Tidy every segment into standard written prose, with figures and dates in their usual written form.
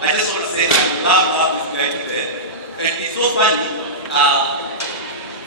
I just want to say I love this guy today. And it's so funny.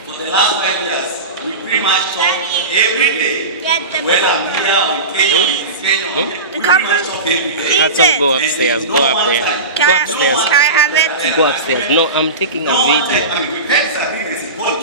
For the last 5 years, we pretty much talk every day. When I'm here in Kenya, we pretty much talk every day. Let's go upstairs. Go up there. Can I have it? Go upstairs. No, I'm taking a video.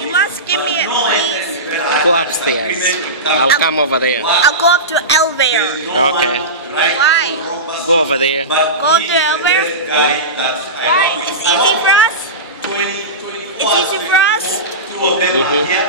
You must give me it, please. Go upstairs. I'll come over there. I'll go up to elevator. Okay. Why? Over there. Go up to elevator? Why? It's easy for us? It's easy for us? Two of them are here.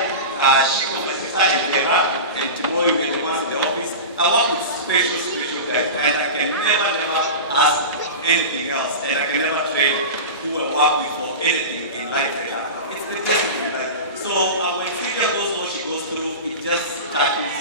She was my sister in Tehran, and tomorrow you're the ones in the office. I work with special guys, and I can never ask anything else, and I can never train who I work with for anything in life. It's the best in life. So when Celia goes what she goes through, it just touches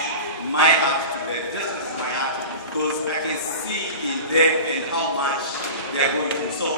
my heart to them, just touches my heart, because I can see in them and how much they are going through. So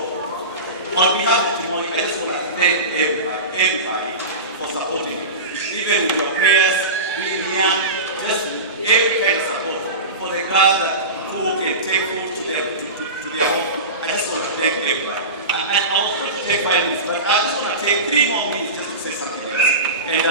on behalf of Timothy, I just want to thank everybody for supporting me. Even with your prayers, being here, just every kind of support for the girls that cook and take food to their home. I just want to thank everybody. And I was going to take 5 minutes, but I just want to take 3 more minutes just to say something else. And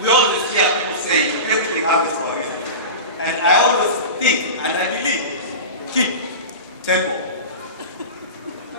we always hear people say everything happens for a reason. And I always think, and I believe, keep temple.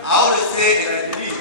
I always say, and I believe,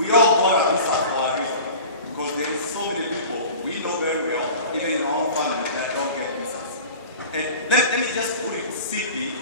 we all got a visa for a reason. Because there is so many people we know very well, even in our own family, that don't get visas. And let me just put it simply.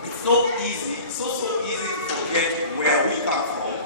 It's so easy, so easy to forget where we come from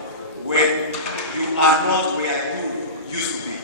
when you are not where you used to be.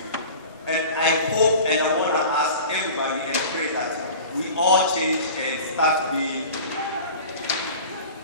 And I hope and I want to ask everybody and pray that we all change and start being.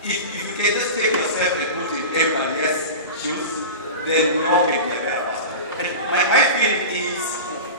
If you can just take yourself and put in everybody else's shoes, then we all can be a better person. And my feeling is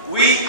we've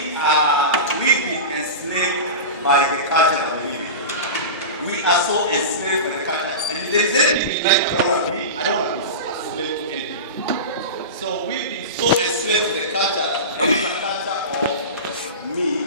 been enslaved by the culture that we live in. We are so enslaved by the culture. And if there's anything like I don't want to be enslaved to anything. So we've been so enslaved to the culture, and it's a culture of me.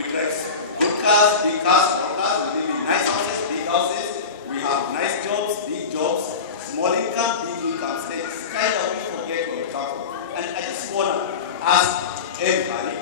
We dress good cars, big cars, small cars, we live in nice houses, big houses. We have nice jobs, big jobs, small income, big income. It's kind of we forget where we come from. And I just want to ask everybody,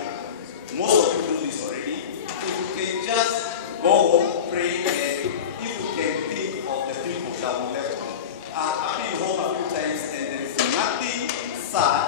most of you do this already, if you can just go home, pray, and if you can think of the people that we left home. I've been home a few times and there is nothing sad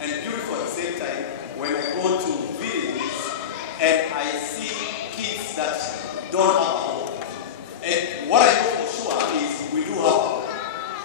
and beautiful at the same time when I go to villages and I see kids that don't have a home. And what I know for sure is we do have a home.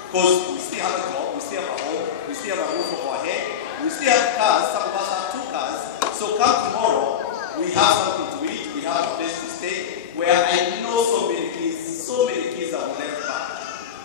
Because we still have a job, we still have a home, we still have a roof over our head, we still have cars, some of us have 2 cars. So come tomorrow, we have something to eat, we have a place to stay, where I know so many kids have left back.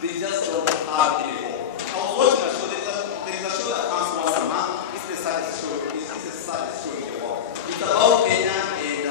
They just don't have any home. I was watching a show, there is a show that comes once a month. It's the saddest show, it's the saddest show in the world. It's about Kenya and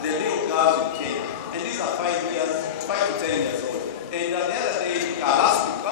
the little girls in Kenya. And these are 5 to 10 years old. And the other day, last week,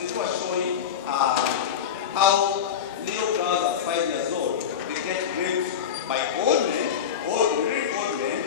they were showing how little girls at 5 years old, they get raped by old men, really old men.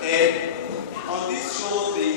And on this show, they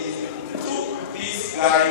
took this guy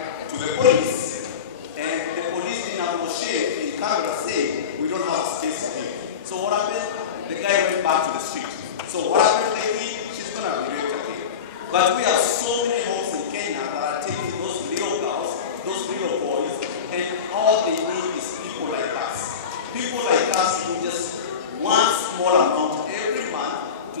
to the police. And the police didn't have no shame in camera saying, we don't have space for him. So what happened? The guy went back to the street. So what happened to him? She's going to be raped again. But we have so many homes in Kenya that are taking those little girls, those little boys, and all they need is people like us. People like us who just one small amount every month to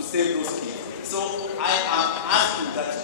save those kids. So I am asking that,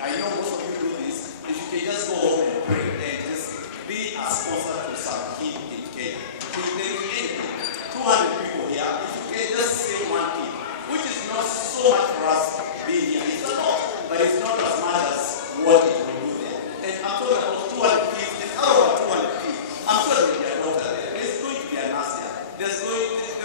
I know most of you do this, if you can just go home and pray and just be a sponsor to some kid in Kenya. If there is anything, 200 people here, if you can just save one kid, which is not so much for us being here. It's a lot, but it's not as much as what it will do there. And I'm talking about 200 kids, and out of 200 kids, I'm sure there will be a doctor there. There's going to be a nurse there. There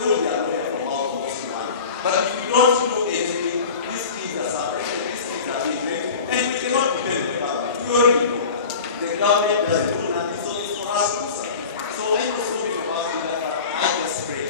will be a lawyer from all of this one. But if you don't do anything, these kids are suffering, these kids are being raped, and we cannot depend on the government. We already know that. The government doesn't do nothing, so it's for us to do something. So I know so many of us do that, but I just pray.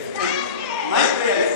My prayer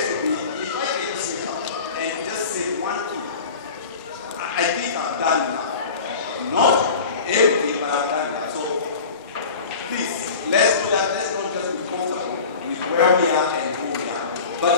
should be, if I can just wake up and just say one thing, I think I've done enough. Not everything, but I've done enough. So please, let's do that. Let's not just be comfortable with where we are and who we are. But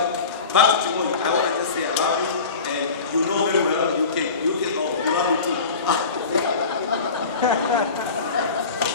back to Timothy, I want to just say I love you, and you know very well you can oh, you love me too.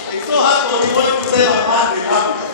It's so hard for Timothy to say I'm mad, they love me.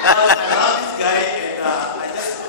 I love this guy, and I just,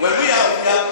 when we are, I don't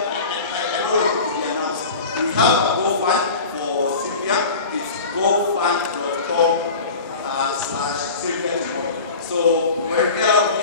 know if we announced, we have a GoFund for Sylvia. It's gofund.com/Sylvia Timothy. So when we have, I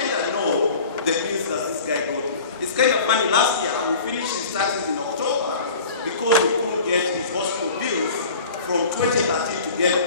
think I know the bills that this guy got. It's kind of funny, last year we finished his taxes in October because we couldn't get his hospital bills from 2013 together.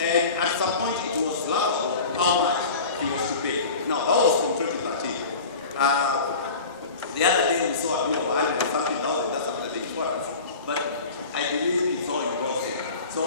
And at some point it was laughable how much he was to pay. Now that was from 2013. The other day we saw a bill of 100 and something thousand, that's after the insurance. But I believe it's all in God's hand. So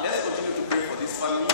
let's continue to pray for this family.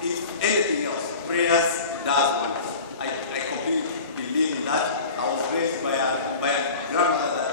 If anything else, prayers does wonders. I completely believe in that. I was raised by a grandmother that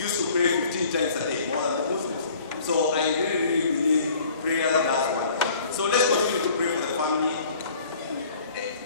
used to pray 15 times a day, more than the Muslims. So I really believe prayer does wonders. So let's continue to pray for the family.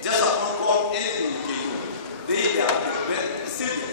Just a phone call, anything you can do. They are Sylvia,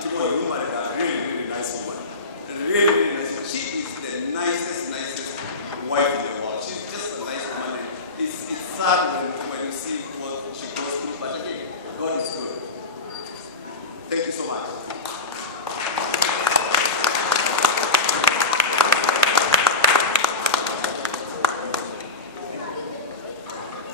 Timothy, you are a really nice woman. Really nice. She is the nicest wife in the world. She's just a nice woman. And it's sad when you see what she goes through, but again, God is good. Thank you so much.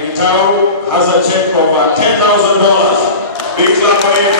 Gitau has a check of $10,000. Big clap for him.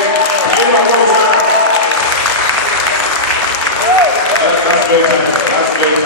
That's great. That's great. A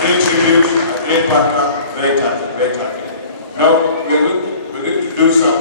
great tribute, a great partner, very talented. Now we're going to do some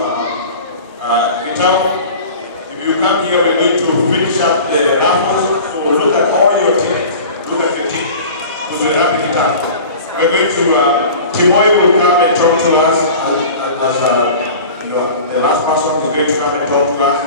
Gitau. If you come here, we're going to finish up the raffles. So look at all your tickets. Look at your team. Because we're happy Gitau. We're going to Timothy will come and talk to us as the last person is going to come and talk to us.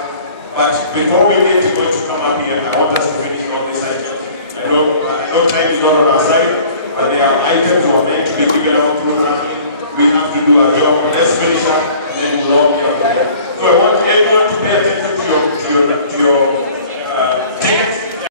But before we get Timothy to come up here, I want us to finish all these items. I know time is not on our side, but there are items that are meant to be given out through family. We have to do our job. Let's finish up and then we'll all be